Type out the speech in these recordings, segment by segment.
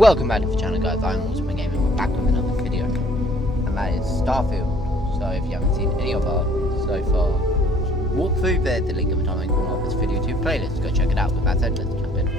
Welcome back to the channel, guys. I'm WolfbaneGame and we're back with another video, and that is Starfield. So if you haven't seen any of our so far walkthrough, there's the link in the top right corner of this video to your playlist. Go check it out. With that said, let's jump in.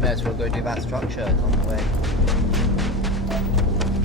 May as well go do that structure, it's on the way.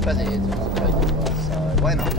But it is also close to us, so why not?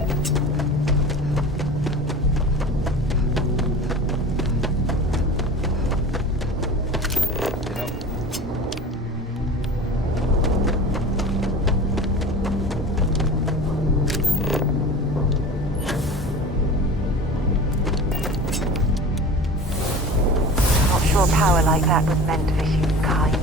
Not sure power like that was meant for humankind.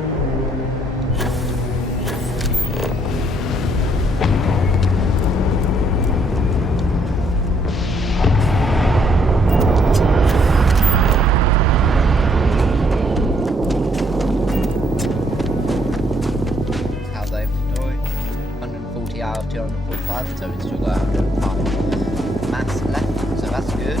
Out of 245, so it's still got 105 mass left, so that's good.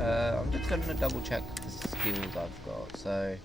I'm just going to double check the skills I've got, so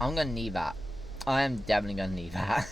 I'm gonna need that. I am definitely gonna need that.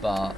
But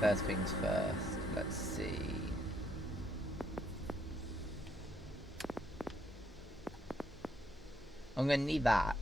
first things first, let's see. I'm gonna need that.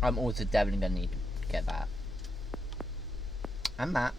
I'm also definitely gonna need to get that. And that.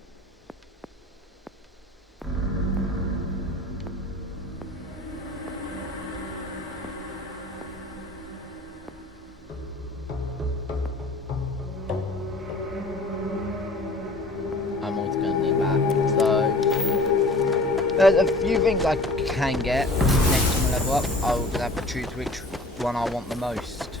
I'm also going to need that. So there's a few things I can get next time I level up. I'll just have to choose which one I want the most.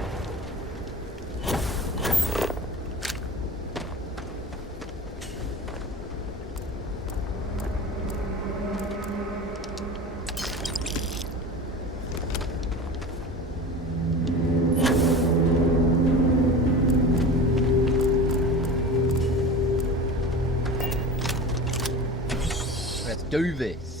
do this.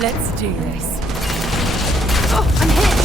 Let's do this. Oh, I'm hit!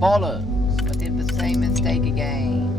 Bollocks! I did the same mistake again.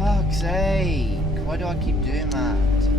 Fuck's sake! Why do I keep doing that?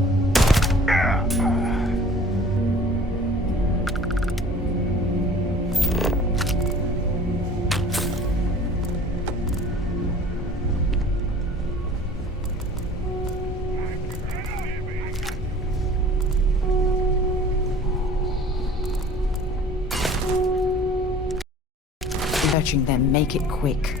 Searching them, make it quick.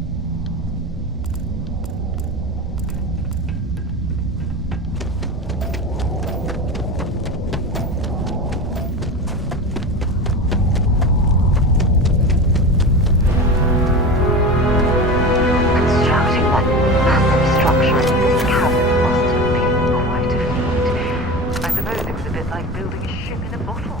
like a ship in a bottle.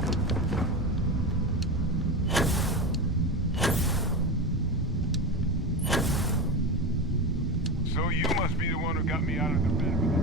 So you must be the one who got me out of the bed with it.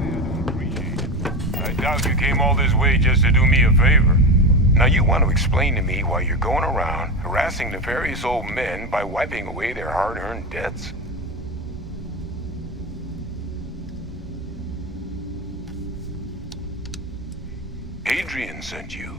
I don't appreciate it. I doubt you came all this way just to do me a favor. Now you want to explain to me why you're going around harassing nefarious old men by wiping away their hard-earned debts? Adrian sent you.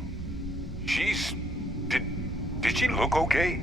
She's... Did she look okay?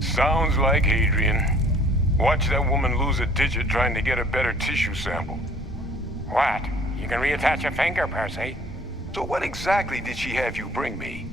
Sounds like Adrian. Watch that woman lose a digit trying to get a better tissue sample. What? You can reattach a finger, Percy. So what exactly did she have you bring me?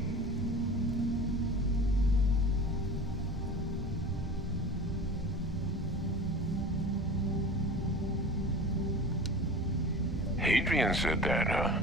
Adrian said that, huh?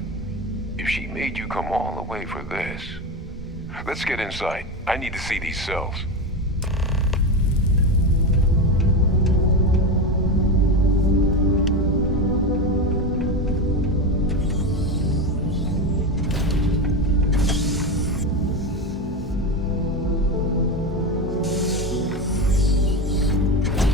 If she made you come all the way for this... Let's get inside. I need to see these cells.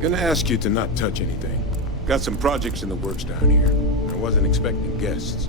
Gonna ask you to not touch anything. Got some projects in the works down here. I wasn't expecting guests.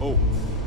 Oh,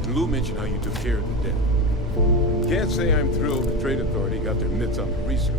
and Lou mentioned how you took care of the debt. Can't say I'm thrilled the Trade Authority got their mitts on the research,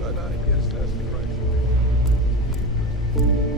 but I guess that's the price you pay.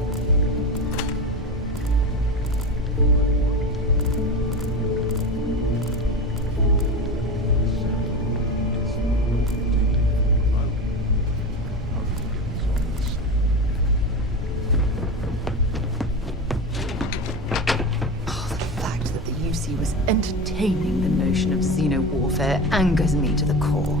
UC was entertaining the notion of xeno-warfare angers me to the core.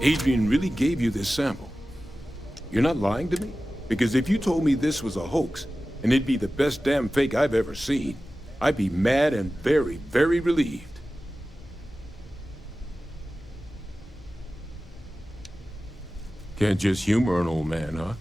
Adrian really gave you this sample. You're not lying to me? Because if you told me this was a hoax, and it'd be the best damn fake I've ever seen, I'd be mad and very, very relieved. Can't just humor an old man, huh?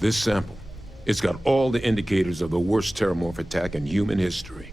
This sample, it's got all the indicators of the worst Terrormorph attack in human history.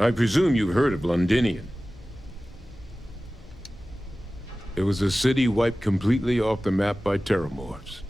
I presume you've heard of Londinian. It was a city wiped completely off the map by Terrormorphs.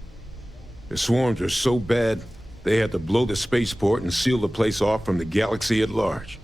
The swarms were so bad, they had to blow the spaceport and seal the place off from the galaxy at large.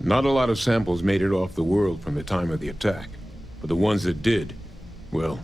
Not a lot of samples made it off the world from the time of the attack, but the ones that did, well,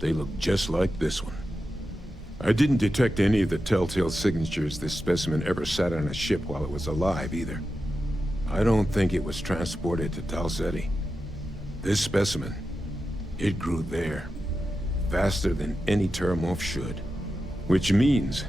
they look just like this one. I didn't detect any of the telltale signatures this specimen ever sat on a ship while it was alive, either. I don't think it was transported to Tal Ceti. This specimen, it grew there, faster than any Terrormorph should. Which means,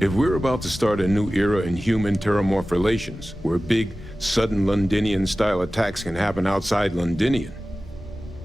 if we're about to start a new era in human-Terrormorph relations, where big, sudden Londinian-style attacks can happen outside Londinian,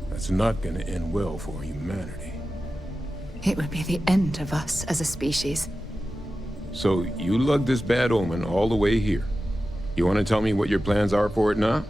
that's not gonna end well for humanity. It would be the end of us as a species. So, you lugged this bad omen all the way here. You want to tell me what your plans are for it now?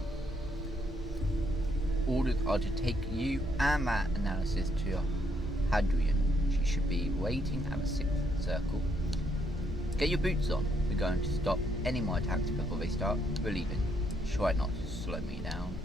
Orders are to take you and that analysis to Hadrian. She should be waiting at the 6th circle. Get your boots on. We're going to stop any more attacks before they start. We're leaving. Try not to slow me down.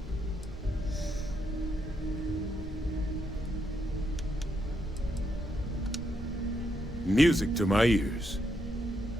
Music to my ears.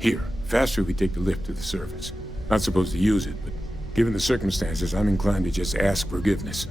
Here, faster we take the lift to the surface. Not supposed to use it, but given the circumstances, I'm inclined to just ask forgiveness.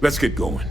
Let's get going.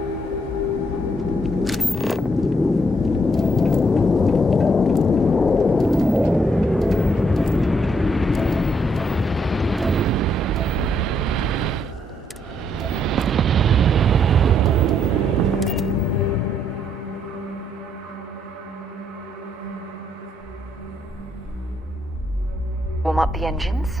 Warm up the engines.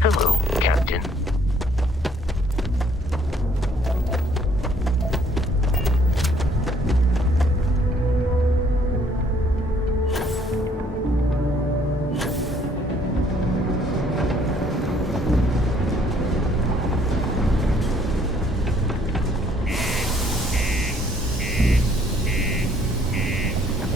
Hello, Captain.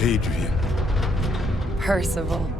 Hadrian. Percival.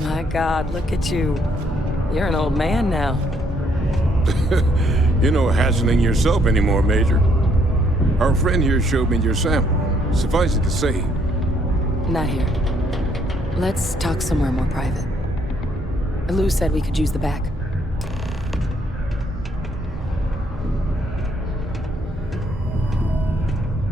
My God, look at you. You're an old man now. You're no hassling yourself anymore, Major. Our friend here showed me your sample. Suffice it to say... Not here. Let's talk somewhere more private. Lou said we could use the back.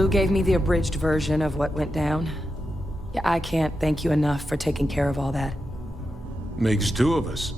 Lou gave me the abridged version of what went down. Yeah, I can't thank you enough for taking care of all that. Makes two of us.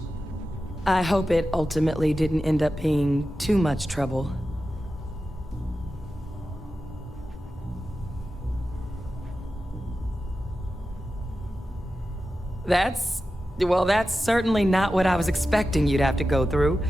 I hope it ultimately didn't end up being too much trouble. Well, that's certainly not what I was expecting you'd have to go through.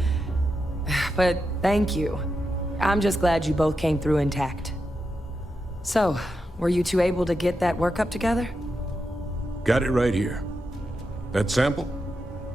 But thank you. I'm just glad you both came through intact. So, were you two able to get that workup together? Got it right here. That sample?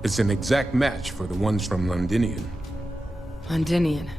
It's an exact match for the ones from Londinian. Londinian.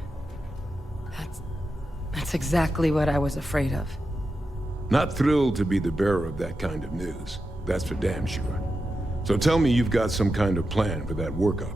That's exactly what I was afraid of. Not thrilled to be the bearer of that kind of news. That's for damn sure. So tell me you've got some kind of plan for that workup.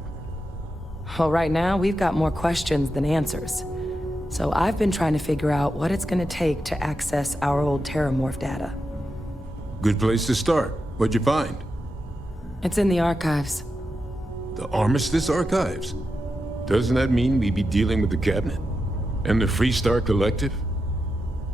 Well, right now, we've got more questions than answers. So I've been trying to figure out what it's gonna take to access our old Terrormorph data. Good place to start. What'd you find? It's in the archives. The Armistice Archives? Doesn't that mean we'd be dealing with the Cabinet? And the Freestar Collective?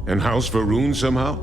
And House Varun somehow?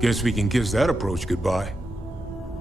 Guess we can kiss that approach goodbye.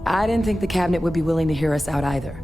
I didn't think the Cabinet would be willing to hear us out either.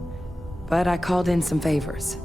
But I called in some favors.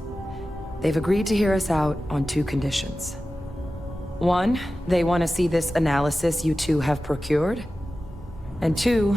They've agreed to hear us out on 2 conditions. 1, they want to see this analysis you two have procured. And 2,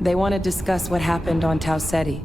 they want to discuss what happened on Tau Ceti.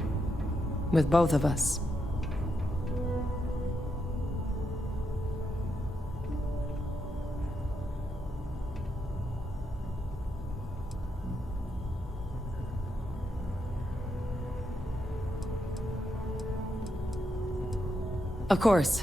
With both of us. Of course,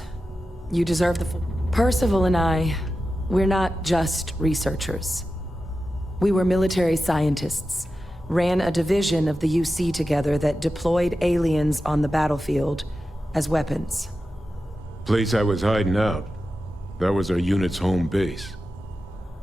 you deserve the full. Percival and I, we're not just researchers. We were military scientists, ran a division of the UC together that deployed aliens on the battlefield as weapons. Place I was hiding out. That was our unit's home base.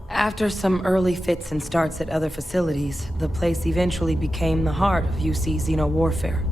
After some early fits and starts at other facilities, the place eventually became the heart of UC xeno-warfare.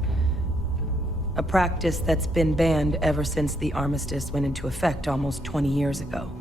A practice that's been banned ever since the armistice went into effect almost 20 years ago.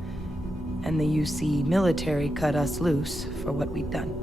And the UC military cut us loose for what we'd done.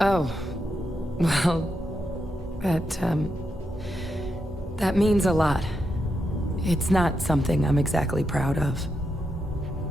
Oh, well, that means a lot. It's not something I'm exactly proud of.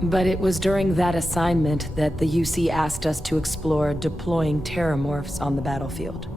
But it was during that assignment that the UC asked us to explore deploying Terrormorphs on the battlefield.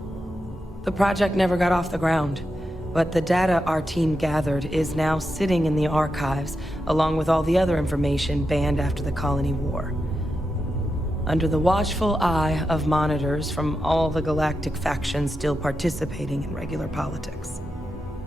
The project never got off the ground, but the data our team gathered is now sitting in the archives, along with all the other information banned after the Colony War. Under the watchful eye of monitors from all the galactic factions still participating in regular politics.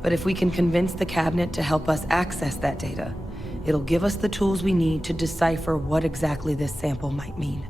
But if we can convince the Cabinet to help us access that data, it'll give us the tools we need to decipher what exactly this sample might mean.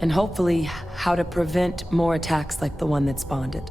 And hopefully, how to prevent more attacks like the one that spawned it.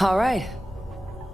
All right.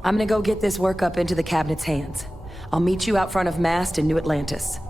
I'm gonna go get this workup into the Cabinet's hands. I'll meet you out front of Mast in New Atlantis.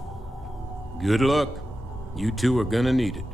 Good luck. You two are gonna need it.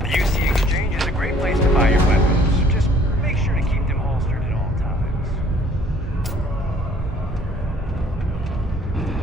The UC Exchange is a great place to buy your weapons. Just make sure to keep them holstered at all times.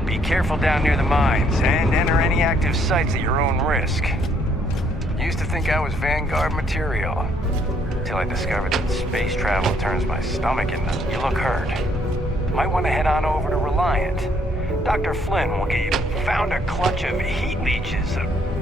Be careful down near the mines, and enter any active sites at your own risk. Used to think I was Vanguard material, until I discovered that space travel turns my stomach into... You look hurt. Might want to head on over to Reliant. Dr. Flynn will get you. Found a clutch of heat leeches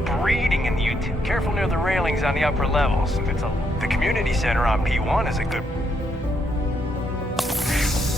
breeding in the UT. Careful near the railings on the upper levels. The community center on P1 is a good...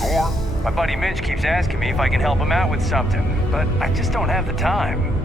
Or, my buddy Mitch keeps asking me if I can help him out with something, but I just don't have the time.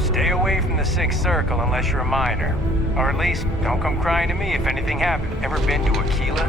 Stay away from the Sixth Circle unless you're a minor. Or at least, don't come crying to me if anything happens. Ever been to Aquila?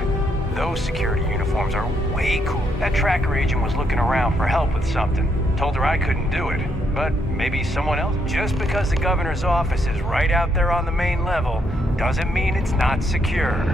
Those security uniforms are way cool. That tracker agent was looking around for help with something. Told her I couldn't do it. But maybe someone else? Just because the governor's office is right out there on the main level, doesn't mean it's not secure.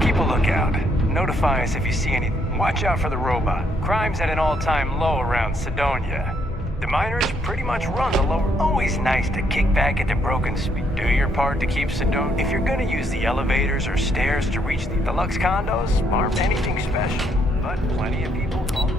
Keep a lookout. Notify us if you see anything. Watch out for the robot. Crime's at an all-time low around Sidonia. The miners pretty much run the lower. Always nice to kick back at the broken speed. Do your part to keep Sidonia. If you're gonna use the elevators or stairs to reach the deluxe condos, aren't anything special. But plenty of people call.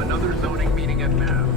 Another zoning meeting at PAB.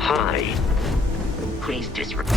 Hi. Please disregard.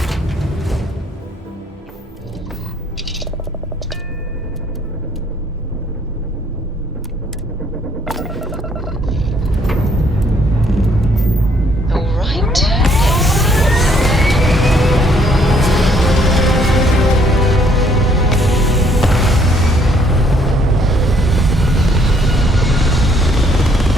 All right.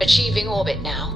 Achieving orbit now.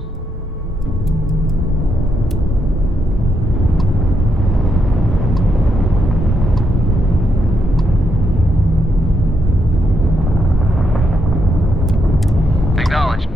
Acknowledged.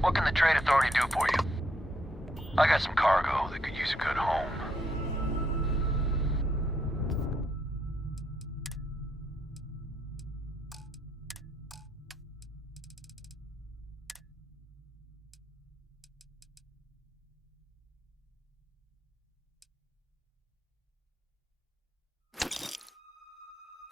What can the Trade Authority do for you? I got some cargo that could use a good home.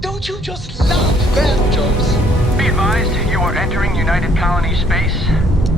Don't you just love van jobs? Be advised, you are entering United Colony space.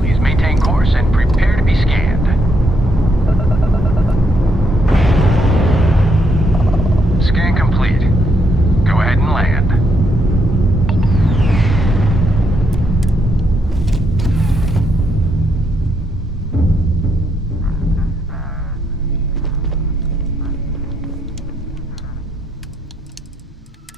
Please maintain course and prepare to be scanned. Scan complete. Go ahead and land.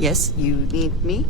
Yes, you need me?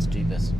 let's do this.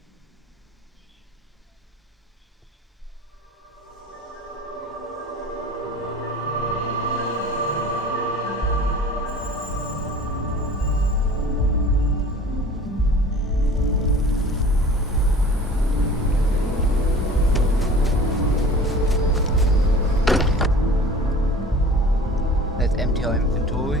Let's empty our inventory.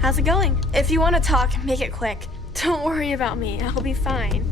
How's it going? If you want to talk, make it quick. Don't worry about me. I'll be fine.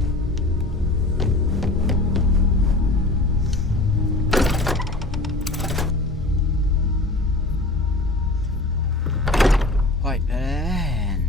Right then.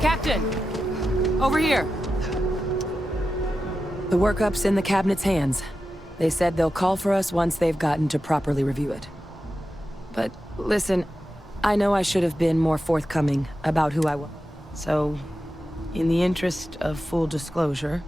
Captain! Over here! The workup's in the Cabinet's hands. They said they'll call for us once they've gotten to properly review it. But listen, I know I should have been more forthcoming about who I was. So, in the interest of full disclosure,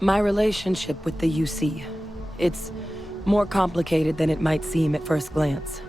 my relationship with the UC, it's more complicated than it might seem at first glance.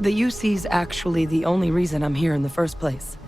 The UC's actually the only reason I'm here in the first place.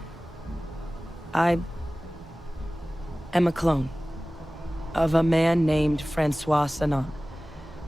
I am a clone of a man named Francois Sanon,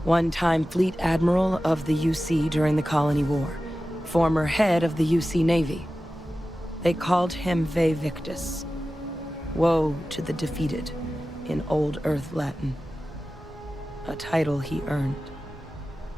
one-time fleet admiral of the UC during the Colony War, former head of the UC Navy. They called him Ve Victus, woe to the defeated, in Old Earth Latin, a title he earned.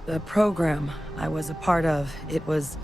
The program I was a part of, it was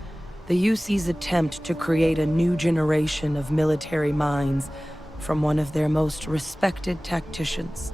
the UC's attempt to create a new generation of military minds from one of their most respected tacticians.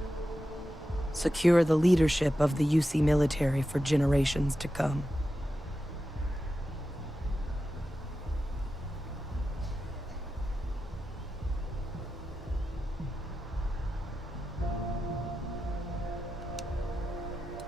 Secure the leadership of the UC military for generations to come.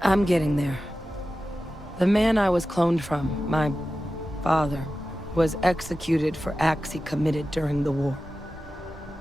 I'm getting there. The man I was cloned from, my father, was executed for acts he committed during the war.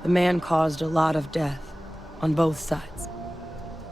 The man caused a lot of death, on both sides.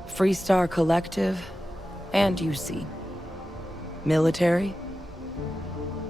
Freestar Collective and UC. Military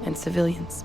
and civilians.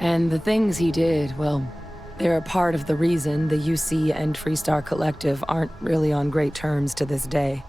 And the things he did, well, they're a part of the reason the UC and Freestar Collective aren't really on great terms to this day.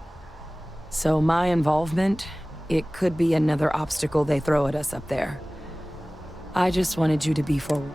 So my involvement, it could be another obstacle they throw at us up there. I just wanted you to be forward.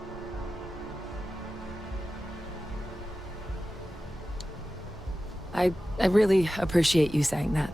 I really appreciate you saying that.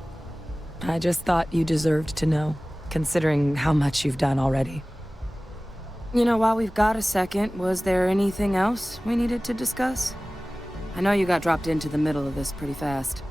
I just thought you deserved to know, considering how much you've done already. You know, while we've got a second, was there anything else we needed to discuss? I know you got dropped into the middle of this pretty fast.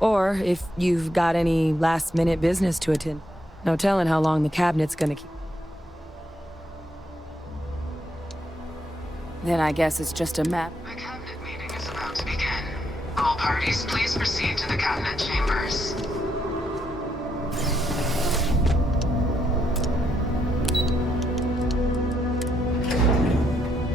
Or if you've got any last-minute business to attend. No telling how long the Cabinet's gonna keep. Then I guess it's just a map. The Cabinet meeting is about to begin. All parties, please proceed to the Cabinet chambers.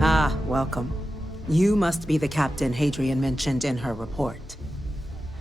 Ah, welcome. You must be the captain Hadrian mentioned in her report.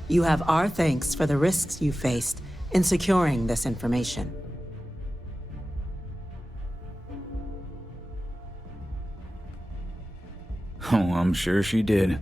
You have our thanks for the risks you faced in securing this information. Oh, I'm sure she did.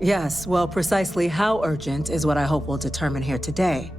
Yes, well, precisely how urgent is what I hope we'll determine here today.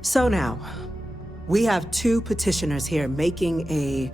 So now, we have two petitioners here making a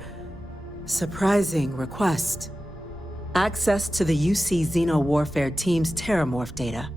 surprising request. Access to the UC Xeno-Warfare Team's Terrormorph data,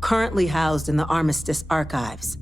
currently housed in the Armistice archives.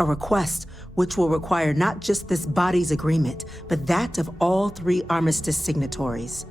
A request which will require not just this body's agreement, but that of all three Armistice signatories.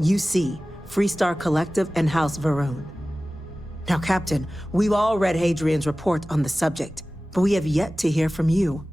UC, Freestar Collective, and House Varun. Now, Captain, we've all read Hadrian's report on the subject, but we have yet to hear from you.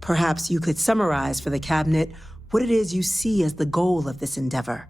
Perhaps you could summarize for the Cabinet what it is you see as the goal of this endeavor.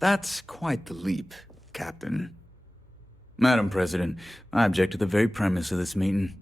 That's quite the leap, Captain. Madam President, I object to the very premise of this meeting.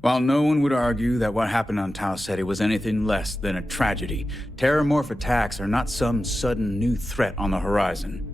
While no one would argue that what happened on Tau Ceti was anything less than a tragedy, Terrormorph attacks are not some sudden new threat on the horizon.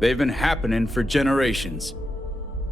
They've been happening for generations.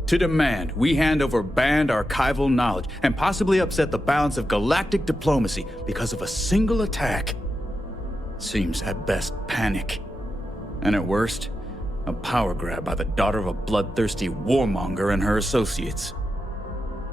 To demand we hand over banned archival knowledge and possibly upset the balance of galactic diplomacy because of a single attack seems at best panic. And at worst, a power grab by the daughter of a bloodthirsty warmonger and her associates.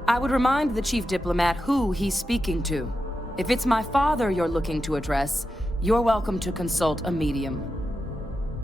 I would remind the chief diplomat who he's speaking to. If it's my father you're looking to address, you're welcome to consult a medium.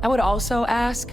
I would also ask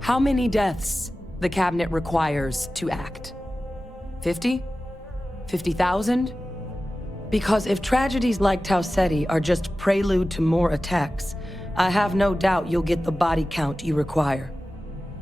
how many deaths the Cabinet requires to act. 50? 50,000? Because if tragedies like Tau Ceti are just prelude to more attacks, I have no doubt you'll get the body count you require.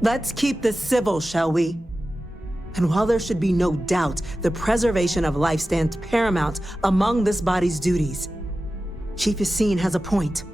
Let's keep this civil, shall we? And while there should be no doubt, the preservation of life stands paramount among this body's duties. Chief Yassine has a point.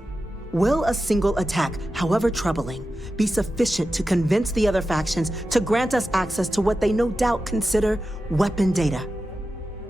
Will a single attack, however troubling, be sufficient to convince the other factions to grant us access to what they no doubt consider weapon data?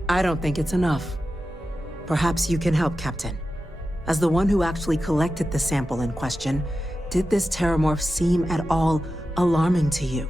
I don't think it's enough. Perhaps you can help, Captain. As the one who actually collected the sample in question, did this Terrormorph seem at all alarming to you?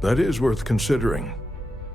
That is worth considering.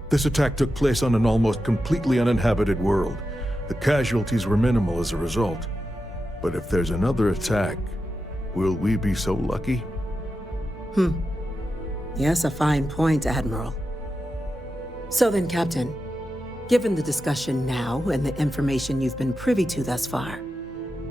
This attack took place on an almost completely uninhabited world. The casualties were minimal as a result. But if there's another attack, will we be so lucky? Yes, a fine point, Admiral. So then, Captain, given the discussion now and the information you've been privy to thus far,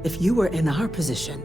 if you were in our position,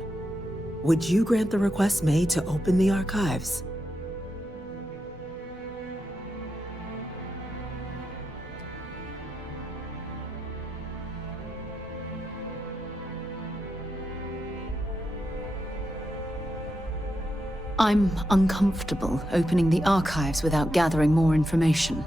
would you grant the request made to open the archives? I'm uncomfortable opening the archives without gathering more information.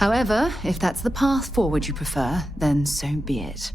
However, if that's the path forward you prefer, then so be it.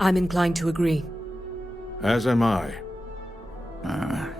I'm inclined to agree. As am I. I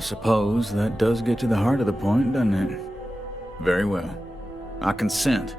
suppose that does get to the heart of the point, doesn't it? Very well. I consent.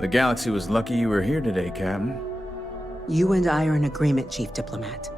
The galaxy was lucky you were here today, Captain. You and I are in agreement, Chief Diplomat.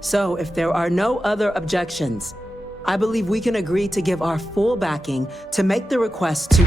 So, if there are no other objections, I believe we can agree to give our full backing to make the request to...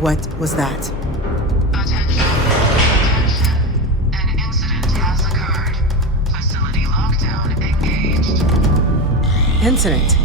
What was that? Attention. Attention. An incident has occurred. Facility lockdown engaged. Incident?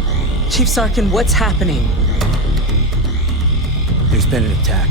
Chief Sarkin, what's happening? There's been an attack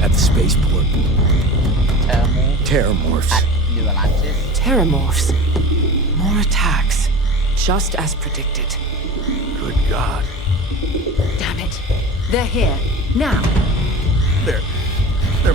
at the spaceport. Terrormorphs. New Atlantis. Terrormorphs. More attacks. Just as predicted. Good God. Damn it. They're here. Now. There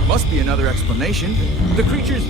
must be another explanation. The creatures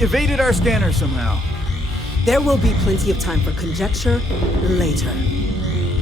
evaded our scanner somehow. There will be plenty of time for conjecture later.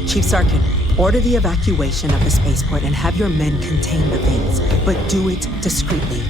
Chief Sarkin, order the evacuation of the spaceport and have your men contain the things, but do it discreetly.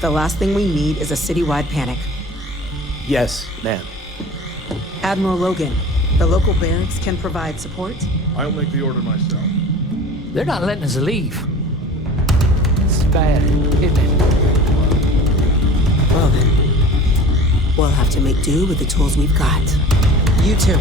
The last thing we need is a citywide panic. Yes, ma'am. Admiral Logan, the local barracks can provide support? I'll make the order myself. They're not letting us leave. It's bad, isn't it? Well then, we'll have to make do with the tools we've got. You two,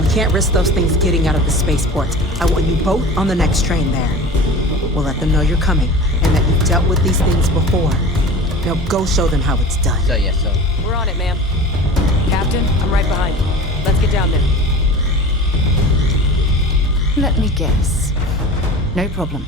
we can't risk those things getting out of the spaceport. I want you both on the next train there. We'll let them know you're coming and that you've dealt with these things before. Now go show them how it's done. So, yes, sir. We're on it, ma'am. Captain, I'm right behind you. Let's get down there. Let me guess. No problem.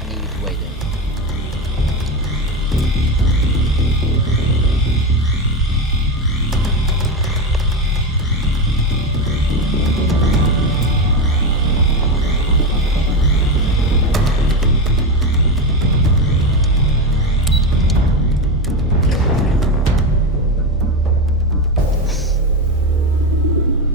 I need you to wait there.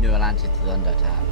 New Atlantis is under attack.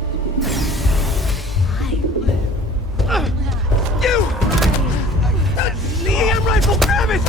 The EM rifle, grab it!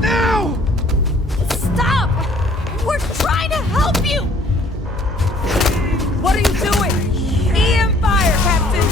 Now! Stop! We're trying to help you! What are you doing? EM fire, Captain!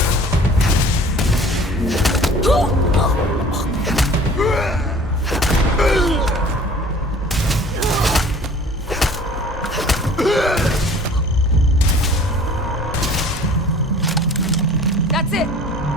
That's it!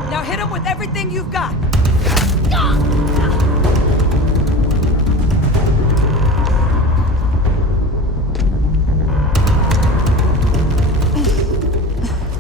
Now hit him with everything you've got!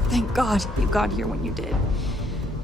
Thank God you got here when you did.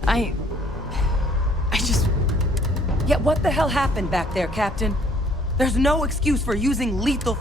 I just... Yeah, what the hell happened back there, Captain? There's no excuse for using lethal...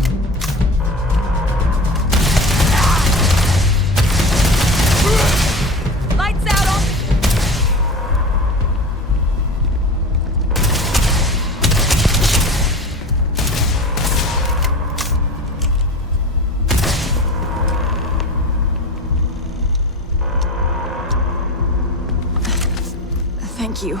Thank you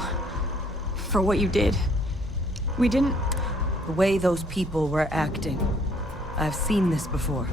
for what you did. We didn't... The way those people were acting. I've seen this before.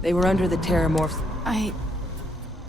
They were under the Terrormorphs. I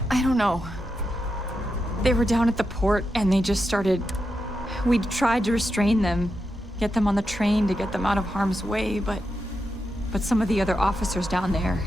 don't know. They were down at the port and they just started... We tried to restrain them, get them on the train to get them out of harm's way, but some of the other officers down there,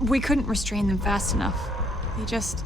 we couldn't restrain them fast enough. They just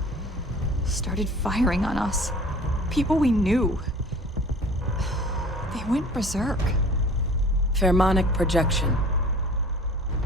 started firing on us. People we knew. They went berserk. Pheromonic projection.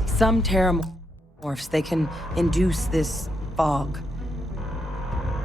Some Terrormorphs, they can induce this fog.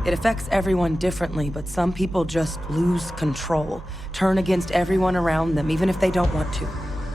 It affects everyone differently, but some people just lose control, turn against everyone around them, even if they don't want to.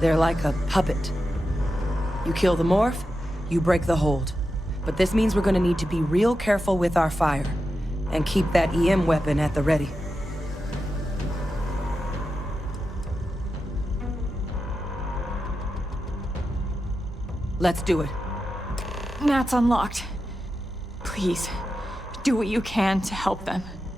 They're like a puppet. You kill the morph, you break the hold. But this means we're gonna need to be real careful with our fire, and keep that EM weapon at the ready. Let's do it. Nat's unlocked. Please, do what you can to help them.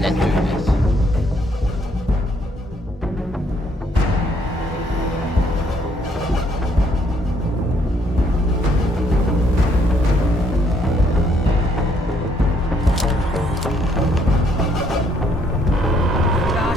Let's do this.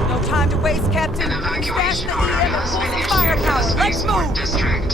No time to waste, Captain. An evacuation Stash the order EM and has pull been some issued for firepower. the Let's Spaceport move! District.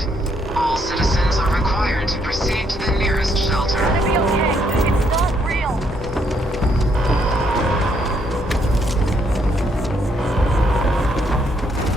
All citizens are required to proceed to the nearest shelter. It's gonna be okay. It's not real.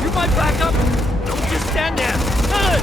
You might back up. Don't just stand there. Good.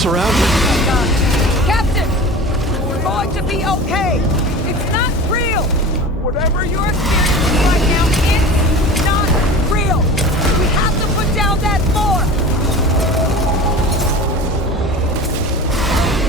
Surrounded. Captain! We're going to be okay! It's not real! Whatever you're experiencing right now is not real! We have to put down that morph!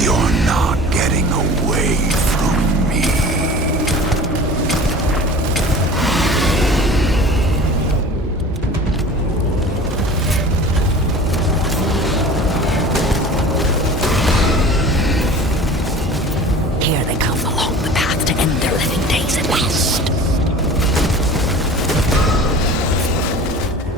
You're not getting away from me. Here they come along the path to end their living days at last.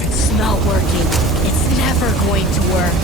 It's not working. It's never going to work.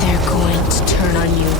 They're going to turn on you.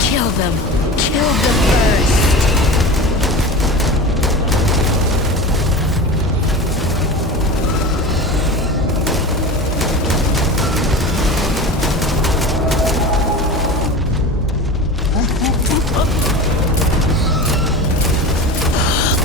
Kill them. Kill them first.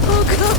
Oh God.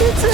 It's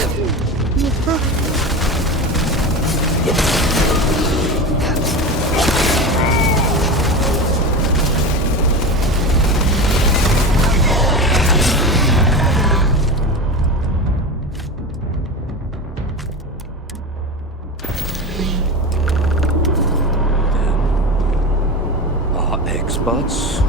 X-bots?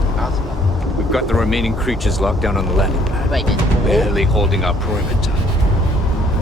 We've got the remaining creatures locked down on the landing pad. Wait, barely holding our perimeter.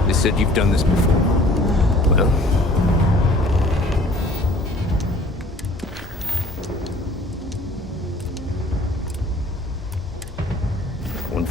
They said you've done this before. Well,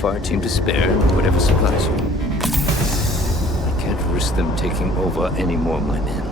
fire team to spare and whatever supplies. I can't risk them taking over any more of my men.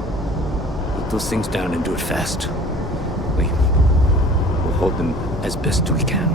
Put those things down and do it fast. We'll hold them as best we can.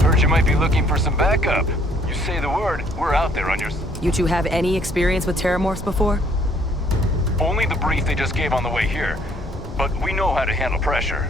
Heard you might be looking for some backup. You say the word, we're out there on your... You two have any experience with Terrormorphs before? Only the brief they just gave on the way here. But we know how to handle pressure.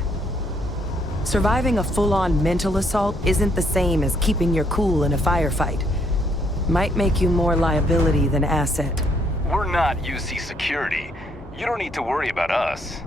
Surviving a full-on mental assault isn't the same as keeping your cool in a firefight. Might make you more liability than asset. We're not UC security. You don't need to worry about us.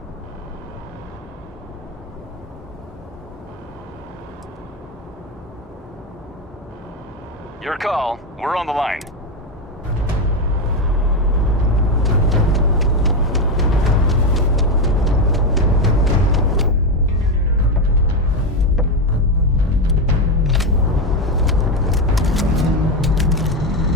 Your call. We're on the line.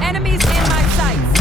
Enemies in my sights!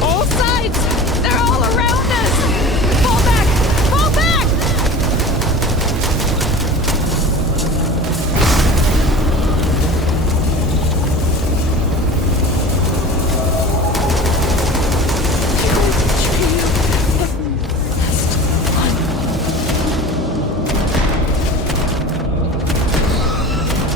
All sides! They're all around us! Fall back! Fall back!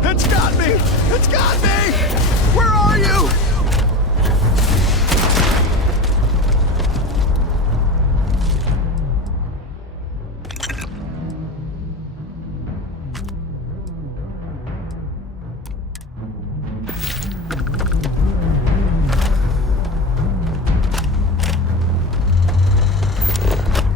It's got me! It's got me! Where are you?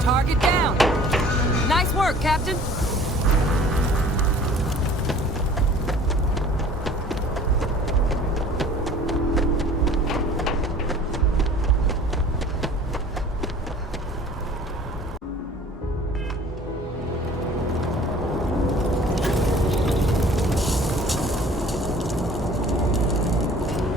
Target down. Nice work, Captain.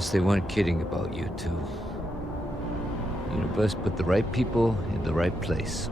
Guess they weren't kidding about you two. The universe put the right people in the right place.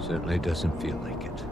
Certainly doesn't feel like it.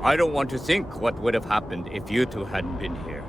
I don't want to think what would have happened if you two hadn't been here.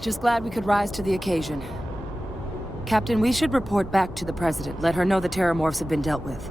Just glad we could rise to the occasion. Captain, we should report back to the President. Let her know the Terrormorphs have been dealt with.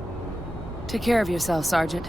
Take care of yourself, Sergeant.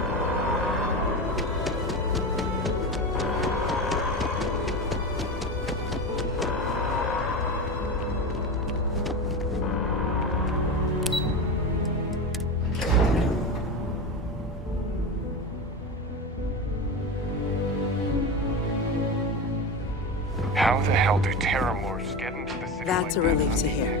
How the hell do Terrormorphs get into the city? That's a relief to hear.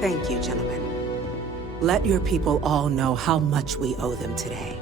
Thank you, gentlemen. Let your people all know how much we owe them today.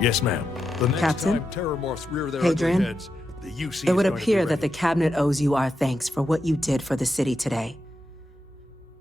Yes, ma'am. The next Captain? time Terrormorphs rear their Hadrian? ugly heads, the UC It would is going to appear be that the ready. Cabinet owes you our thanks for what you did for the city today.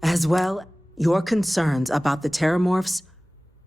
As well, your concerns about the Terrormorphs,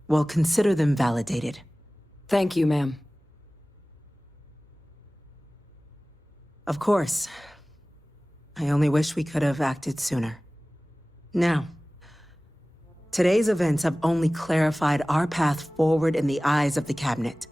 well, consider them validated. Thank you, ma'am. Of course. I only wish we could have acted sooner. Now, today's events have only clarified our path forward in the eyes of the Cabinet.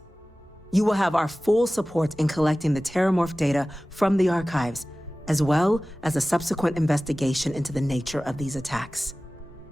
You will have our full support in collecting the Terrormorph data from the archives, as well as a subsequent investigation into the nature of these attacks.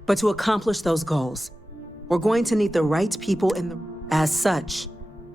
But to accomplish those goals, we're going to need the right people in the... As such,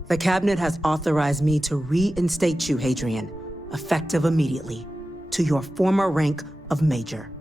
the Cabinet has authorized me to reinstate you, Hadrian, effective immediately, to your former rank of Major.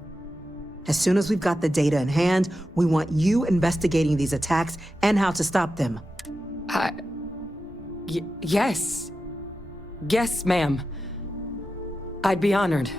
As soon as we've got the data in hand, we want you investigating these attacks and how to stop them. Yes. Yes, ma'am. I'd be honored.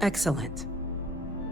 Excellent.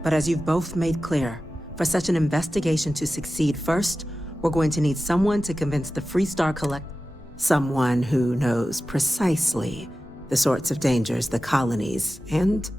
But as you've both made clear, for such an investigation to succeed, first, we're going to need someone to convince the Freestar Collect... Someone who knows precisely the sorts of dangers the colonies and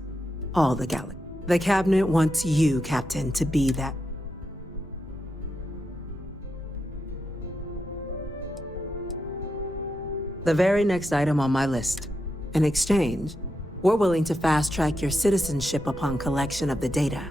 all the galaxy. The Cabinet wants you, Captain, to be that. The very next item on my list. In exchange, we're willing to fast-track your citizenship upon collection of the data.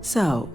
So,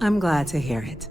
I'm glad to hear it.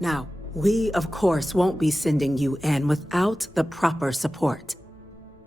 Now, we, of course, won't be sending you in without the proper support.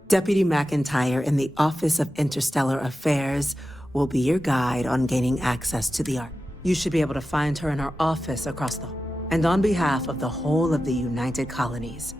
Deputy McIntyre in the Office of Interstellar Affairs will be your guide on gaining access to the art. You should be able to find her in her office across the... And on behalf of the whole of the United Colonies.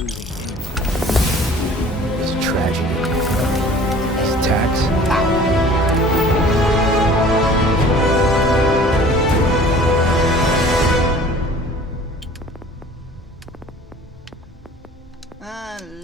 It's a tragedy. These attacks.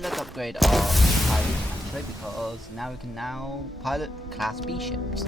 Let's upgrade our pilots actually, because now we can now pilot Class B ships,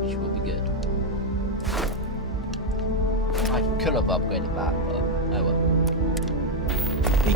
which will be good. I could have upgraded that, but oh well.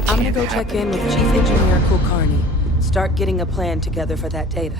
I'm gonna go check in with Chief Engineer Kulkarni. Start getting a plan together for that data.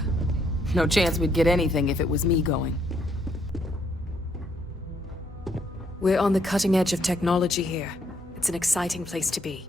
No chance we'd get anything if it was me going. We're on the cutting edge of technology here. It's an exciting place to be.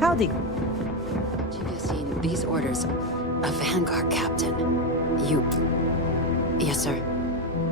Howdy. Jigastine, these orders. A Vanguard captain. You... Yes, sir.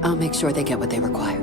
I'll make sure they get what they require.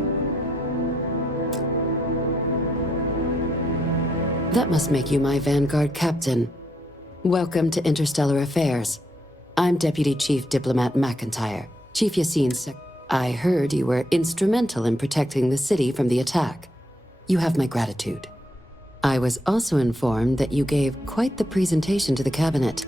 That must make you my Vanguard captain. Welcome to Interstellar Affairs. I'm Deputy Chief Diplomat McIntyre, Chief Yassine's I heard you were instrumental in protecting the city from the attack. You have my gratitude. I was also informed that you gave quite the presentation to the cabinet.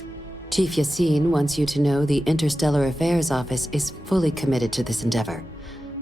Chief Yassine wants you to know the Interstellar Affairs Office is fully committed to this endeavor.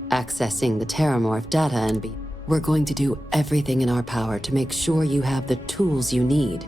Accessing the Terrormorph data and we're going to do everything in our power to make sure you have the tools you need.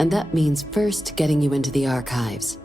And that means first getting you into the archives.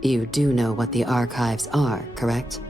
You do know what the archives are, correct?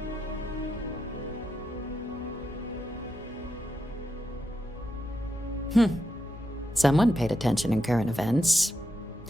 Someone paid attention in current events.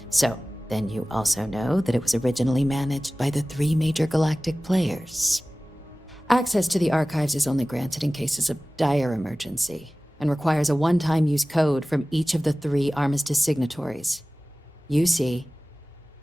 So, then you also know that it was originally managed by the 3 major galactic players. Access to the archives is only granted in cases of dire emergency, and requires a one-time use code from each of the 3 armistice signatories. UC,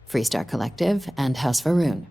Freestar Collective, and House Varun.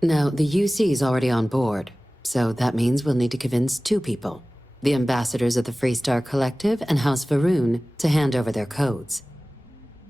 Now, the UC is already on board, so that means we'll need to convince 2 people. The ambassadors of the Freestar Collective and House Varun to hand over their codes.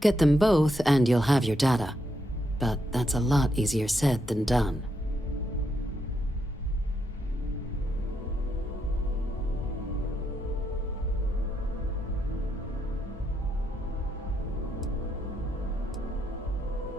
Get them both and you'll have your data. But that's a lot easier said than done.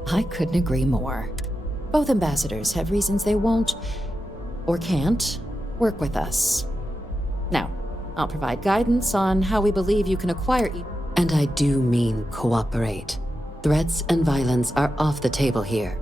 I couldn't agree more. Both ambassadors have reasons they won't, or can't, work with us. Now, I'll provide guidance on how we believe you can acquire each. And I do mean cooperate. Threats and violence are off the table here.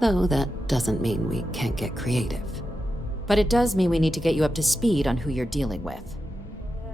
Though that doesn't mean we can't get creative. But it does mean we need to get you up to speed on who you're dealing with.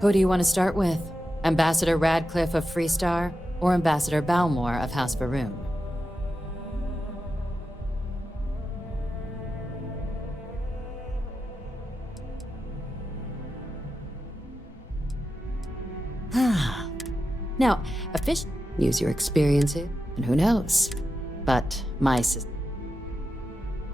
Who do you want to start with? Ambassador Radcliffe of Freestar, or Ambassador Balmore of House Varun? Now, use your experience, and who knows? But my sister.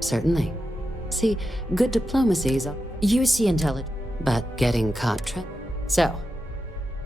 Certainly. See, good diplomacies are UC intelligence. But getting caught So,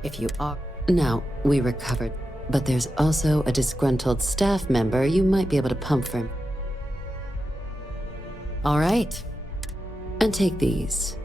if you are. Now, we recovered, but there's also a disgruntled staff member you might be able to pump for him. All right. And take these.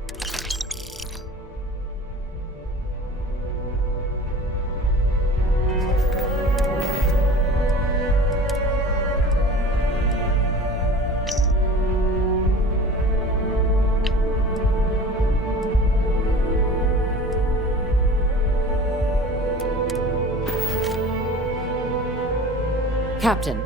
Captain,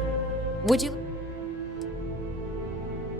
would you...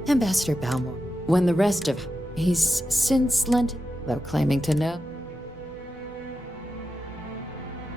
Ambassador Balmore, when the rest of... He's since lent... though claiming to know.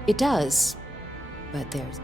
It does, but there's...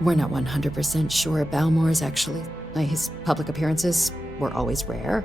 We're not 100% sure Balmore's actually... His public appearances were always rare.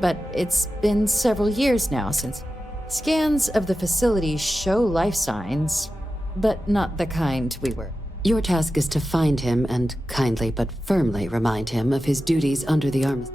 But it's been several years now since... Scans of the facility show life signs, but not the kind we were... Your task is to find him and kindly but firmly remind him of his duties under the armistice.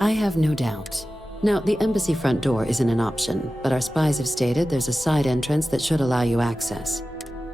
I have no doubt. Now, the embassy front door isn't an option, but our spies have stated there's a side entrance that should allow you access.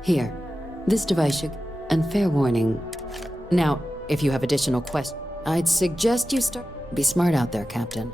Here, this device should... And fair warning. Now, if you have additional questions, I'd suggest you start... Be smart out there, Captain.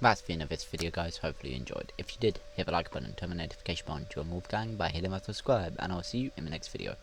That's the end of this video, guys. Hopefully you enjoyed. If you did, hit the like button, turn the notification on, join WolfbaneGame by hitting that subscribe, and I'll see you in the next video.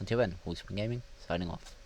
Until then, WolfbaneGaming, signing off.